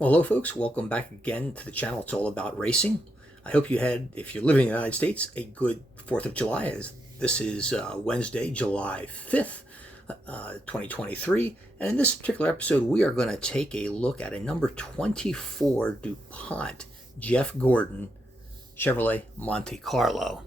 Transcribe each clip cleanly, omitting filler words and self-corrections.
Well, hello folks, welcome back again to the channel. It's all about racing. I hope you had, if you're living in the United States, a good 4th of July, as this is Wednesday, July 5th, 2023. And in this particular episode, we are going to take a look at a number 24 DuPont Jeff Gordon Chevrolet Monte Carlo.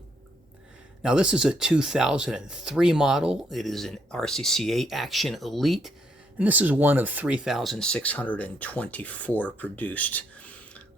Now this is a 2003 model. It is an RCCA Action Elite, and this is one of 3,624 produced.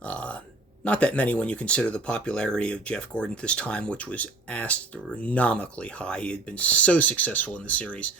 Not that many when you consider the popularity of Jeff Gordon at this time, which was astronomically high. He had been so successful in the series,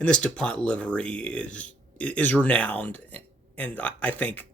and this DuPont livery is renowned, and I think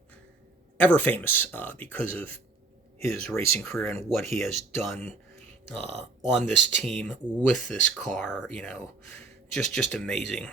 ever famous because of his racing career and what he has done on this team with this car. You know, just amazing.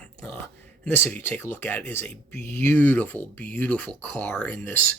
And this, if you take a look at it, is a beautiful, beautiful car in this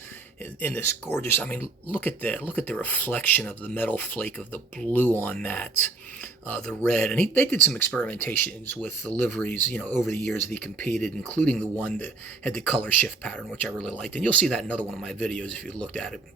gorgeous. I mean, look at the reflection of the metal flake of the blue on that, the red. And they did some experimentations with the liveries, you know, over the years that he competed, including the one that had the color shift pattern, which I really liked. And you'll see that in another one of my videos if you looked at it.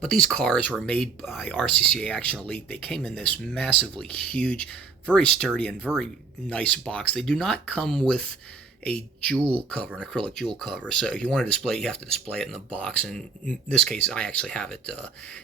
But these cars were made by RCCA Action Elite. They came in this massively huge, very sturdy and very nice box. They do not come with a jewel cover, an acrylic jewel cover. So if you want to display it, you have to display it in the box. And in this case, I actually have it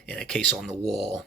in a case on the wall.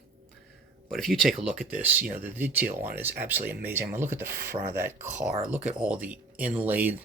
But if you take a look at this, you know, the detail on it is absolutely amazing. I mean, look at the front of that car. Look at all the inlaid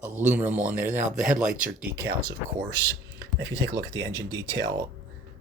aluminum on there. Now, the headlights are decals, of course. And if you take a look at the engine detail,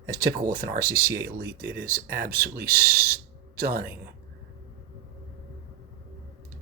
as typical with an RCCA Elite, it is absolutely stunning.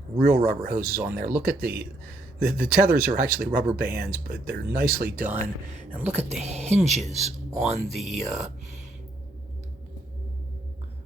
Real rubber hoses on there. Look at the tethers are actually rubber bands, but they're nicely done. And look at the hinges on the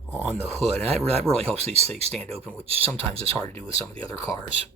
hood. And that really helps these things stand open, which sometimes is hard to do with some of the other cars.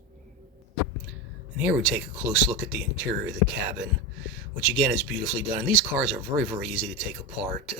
And here we take a close look at the interior of the cabin, which again is beautifully done. And these cars are very, very easy to take apart.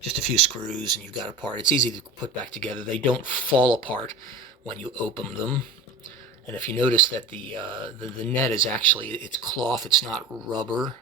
Just a few screws and you've got a part. It's easy to put back together. They don't fall apart when you open them. And if you notice that the net is actually, it's cloth, it's not rubber.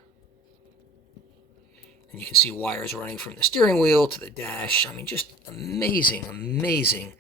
And you can see wires running from the steering wheel to the dash. I mean, just amazing, amazing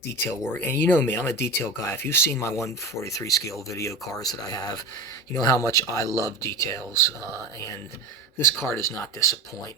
detail work. And you know me, I'm a detail guy. If you've seen my 143 scale video cars that I have, you know how much I love details. And this car does not disappoint.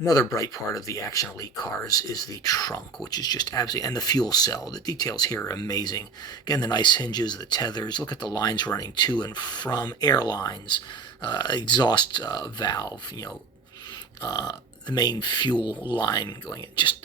Another bright part of the Action Elite cars is the trunk, which is just absolutely, and the fuel cell. The details here are amazing. Again, the nice hinges, the tethers. Look at the lines running to and from, air lines, exhaust valve, you know, the main fuel line going in. Just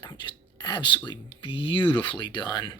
absolutely beautifully done,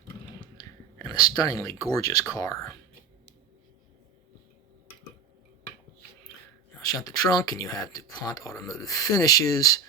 and a stunningly gorgeous car. Now shut the trunk, and you have DuPont Automotive Finishes.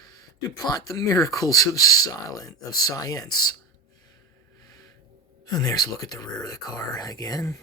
DuPont, the miracles of science. And there's a look at the rear of the car again.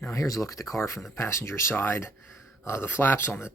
Now here's a look at the car from the passenger side. The flaps on the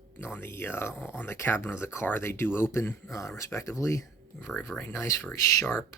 cabin of the car, they do open respectively. Very, very nice, very sharp.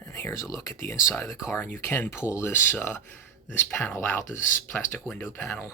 And here's a look at the inside of the car, and you can pull this panel out, this plastic window panel.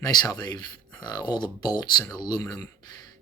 Nice how they've all the bolts and aluminum,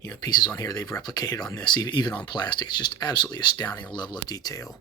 you know, pieces on here they've replicated on this, even on plastic. It's just absolutely astounding level of detail.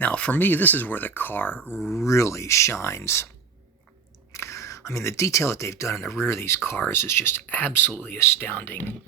Now, for me, this is where the car really shines. I mean, the detail that they've done in the rear of these cars is just absolutely astounding.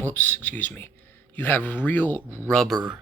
Whoops, excuse me. You have real rubber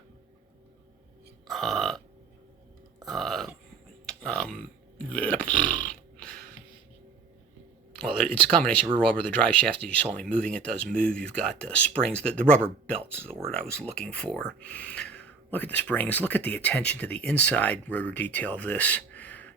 well, it's a combination of rear rubber. The drive shaft that you saw me moving, it does move. You've got springs. The rubber belts is the word I was looking for. Look at the springs. Look at the attention to the inside rotor detail of this.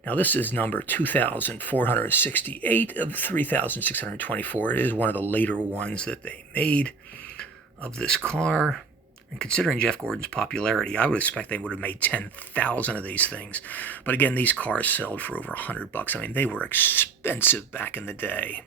Now, this is number 2,468 of 3,624. It is one of the later ones that they made of this car. And considering Jeff Gordon's popularity, I would expect they would have made 10,000 of these things. But again, these cars sold for over $100. I mean, they were expensive back in the day.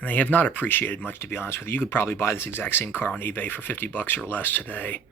And they have not appreciated much, to be honest with you. You could probably buy this exact same car on eBay for $50 or less today.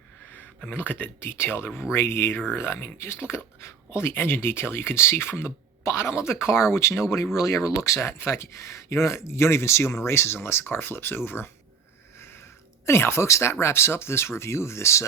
I mean, look at the detail, the radiator. I mean, just look at all the engine detail you can see from the bottom of the car, which nobody really ever looks at. In fact, you don't even see them in races unless the car flips over. Anyhow, folks, that wraps up this review of this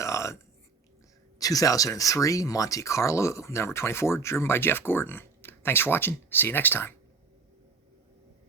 2003 Monte Carlo number 24, driven by Jeff Gordon. Thanks for watching. See you next time.